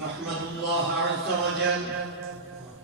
نحمد الله عز وجل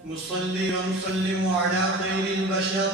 نصلي ونسلم على خير البشر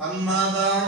أما بعد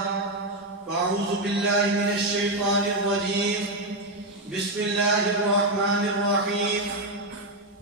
فأعوذ بالله من الشيطان الرجيم بسم الله الرحمن الرحيم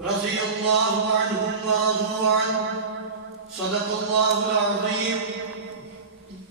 رضي الله عنهم ورضوا عنه صدق الله العظيم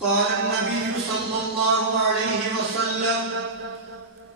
قال النبي صلى الله عليه وسلم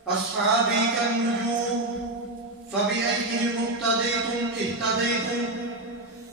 أصحابي كالنجوم فبأيهم اقتديتم اهتديتم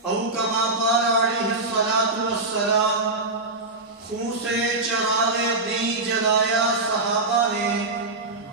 أو كما قال عليه الصلاة والسلام خون سے چراغ دین جلایا صحابہ نے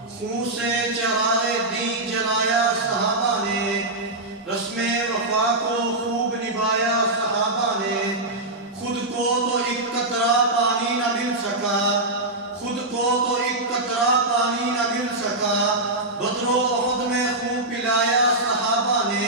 خون سے چراغ دین جلایا صحابہ نے رسم وفا کو خوب نبھایا صحابہ نے خود کو تو ایک قطرہ پانی نہ مل سکا خود کو تو ایک قطرہ پانی نہ مل سکا بدر و احد میں خون پلایا صحابہ نے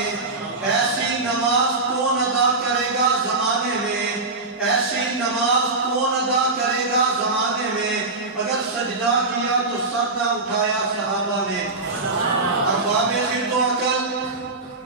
ایسی نماز کون ادا کرے گا زمانے میں ایسی نماز کون ادا کرے گا زمانے میں اگر سجدہ کیا تو سر نہ اٹھایا صحابہ نے ارباب ذکر و عقل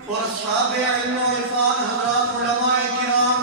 اور اصحاب علم و عرفان حضرات علماء کرام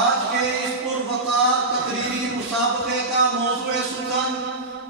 آج کے اس پروقار تقریری مسابقے کا موضوع سخن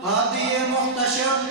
ہادی محتشم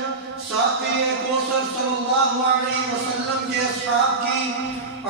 ساقی کوثر صلی اللہ علیہ وسلم کے اصحاب کی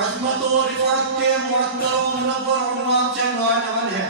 عظمت و رفعت کے معطر و منور عنوان سے عنوان ہے۔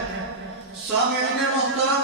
سامعین محترم،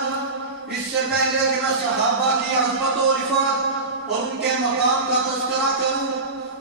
اس سے پہلے کہ میں صحابہ کی عظمت و رفعت اور ان کے مقام کا تذکرہ کروں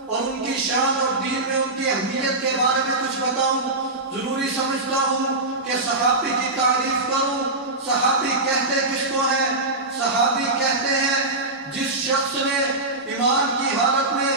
اور ان کی شان اور دین میں ان کی اہمیت کے بارے میں کچھ بتاؤں، ضروری سمجھتا ہوں کہ صحابی کی تعریف کروں۔ صحابی کہتے کس کو ہیں؟ صحابی کہتے ہیں جس شخص نے ایمان کی حالت میں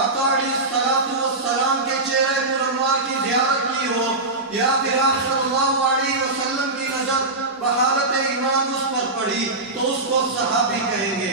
آقا علیہ السلام کے چہرے پر انوار کی زیارت کی ہو یا پھر آپ صلی اللہ علیہ وسلم کی نظر بحالت ایمان اس پر پڑی تو اس کو صحابی کہیں گے۔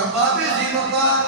ارباب ذی وقار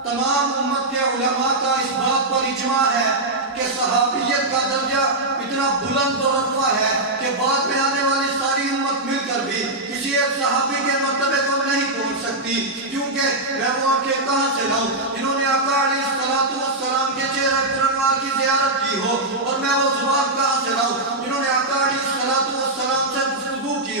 تمام امت کے علماء کا اس بات پر اجماع ہے کہ صحابیت کا درجہ اتنا بلند و رتبہ ہے کہ بعد میں آنے والی ساری امت مل کر بھی کسی ایک صحابی کے مرتبے کو نہیں پہنچ سکتی، کیونکہ میں وہ آنکھیں کہاں سے لاؤں جنہوں نے آقا علیہ السلام کے چہرے پر انوار کی زیارت کی ہو، اور میں وہ زبان کہاں سے لاؤں جنہوں نے آقا علیہ السلام سے گفتگو کی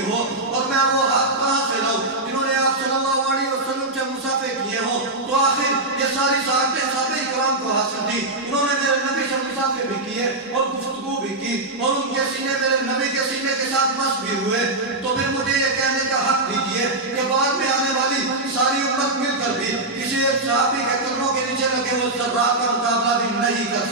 ہو، اور میں وہ ہاتھ کہاں سے لاؤں جنہوں نے آپ صلی اللہ علیہ وسلم سے مصافحے کیے ہوں۔ تو آخر یہ ساری سعادتیں صحابہ کرام کو حاصل تھی، انہوں نے میرے نبی سے مصافحے بھی کیے اور گفتگو بھی کی اور ان کے سینے میرے نبی کے سینے کے ساتھ مس بھی ہوئے، تو پھر مجھے یہ کہنے کا حق دیجیے کہ بعد میں آنے والی ساری امت مل کر بھی کسی ایک صحابی کے قدموں کے نیچے لگے وہ ذرات کا مقابلہ بھی نہیں کر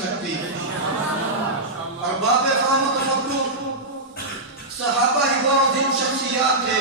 سکتی۔ ارباب فہم و تفکر صحابہ ہی وہ عظیم شخصیات تھے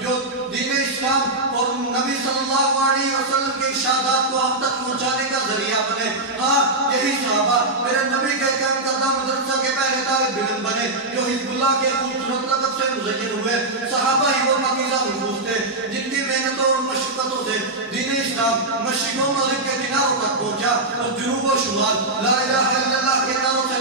جو دین اسلام اور نبی صلی اللہ علیہ وسلم کے ارشادات کو ہم تک پہنچانے کا ذریعہ بنے۔ ہاں، یہی صحابہ میرے نبی کے قائم کردہ مدرسہ کے پہلے طالب علم بنے جو حزب اللہ کے خوبصورت لقب سے مزین ہوئے۔ صحابہ ہی وہ پاکیزہ نفوس تھے جن کی محنتوں اور مشقتوں سے دین اسلام مشرق و مغرب کے کناروں تک پہنچا اور جنوب و شمال لا الہ الا اللہ کے نعروں سے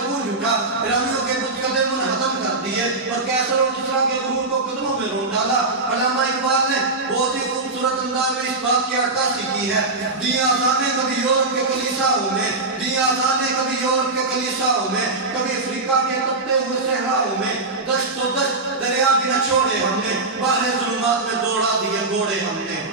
گونج اٹھا، فرعونیوں کے بت قدے منہدم کر دیے اور کیسر اور کسریٰ کے غرور کو قدموں میں رون ڈالا۔ علامہ اقبال نے بہت ہی خوبصورت انداز میں اس بات کی عکاسی کی ہے، دی آزانے کبھی یورپ کے کلیساؤں میں، دی آزانے کبھی یورپ کے کلیساؤں میں، کبھی افریقہ کے تپتے ہوئے صحراؤں میں، دشت و دشت دریا بھی نہ چھوڑے ہم نے، باہر ظلمات میں دوڑا دیے گھوڑے ہم نے۔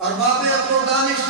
ارباب عقل و دانش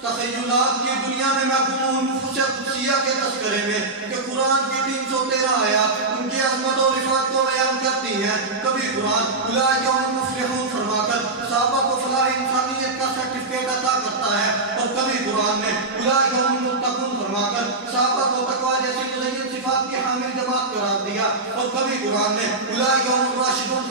تخیلات کی دنیا میں محکوم نفوس قدسیہ کے تذکرے میں کہ قرآن کی 313 آیات ان کی عظمت و رفعت کو بیان کرتی ہیں۔ کبھی قرآن اولئک هم المفلحون فرما کر صحابہ کو فلاح انسانیت کا سرٹیفکیٹ عطا کرتا ہے، اور کبھی قرآن نے اولئک هم المتقون فرما کر صحابہ کو تقویٰ جیسی مزین صفات کی حامل جماعت قرار دیا، اور کبھی قرآن نے اولئک هم الراشدون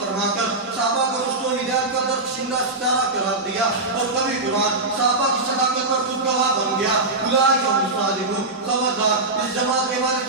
فرما کر صحابہ کو رشد و ہدایت کا درخشندہ ستارہ قرار دیا، اور کبھی قرآن صحابہ کی صداقت پر خود گواہ بن گیا۔ اولئک هم الصادقون، خبردار اس جماعت کے بارے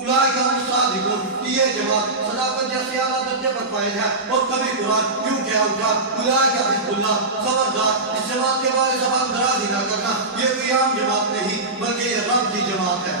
اولئک هم الصادقون، یہ جماعت صداقت جیسے اعلیٰ درجے پر فائز ہے، اور کبھی قرآن کیوں کہہ اٹھا اولئک حزب اللہ، خبردار اس جماعت کے بارے زبان درازی نہ کرنا، یہ کوئی عام جماعت نہیں بلکہ یہ رب کی جماعت ہے۔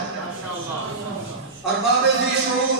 ارباب ذی شعور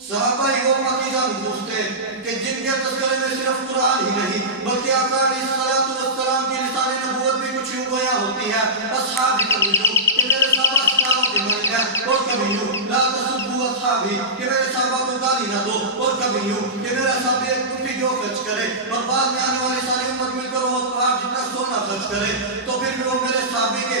صحابہ ہی وہ پاکیزہ نفوس تھے کہ جن کے تذکرے میں صرف قرآن ہی نہیں بلکہ آقا علیہ السلام کی لسان نبوت بھی کچھ یوں گویا ہوتی ہے اصحابی کبھی یوں کہ میرے صحابہ اصحابہ کے بن گئے اور کبھی یوں لا تسبوا اصحابی کہ میرے صحابہ کو گالی نہ دو اور کبھی یوں کہ میرا صحابہ ایک مٹھی جو خرچ کرے اور بعد میں آنے والی ساری امت مل کر وہ آپ جتنا سونا خرچ کرے تو پھر بھی وہ میرے صحابی کے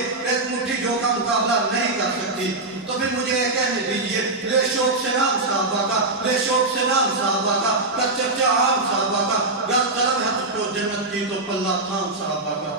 ایک مٹھی جو کا مقابلہ نہیں کر سکتی تو پھر مجھے یہ کہنے دیجئے لے شوق سے نام صحابہ کا لے شوق سے نام صحابہ کا کر چرچا عام صحابہ کا گر طلب ہے تو جنت کی تو پلہ تھام صحابہ کا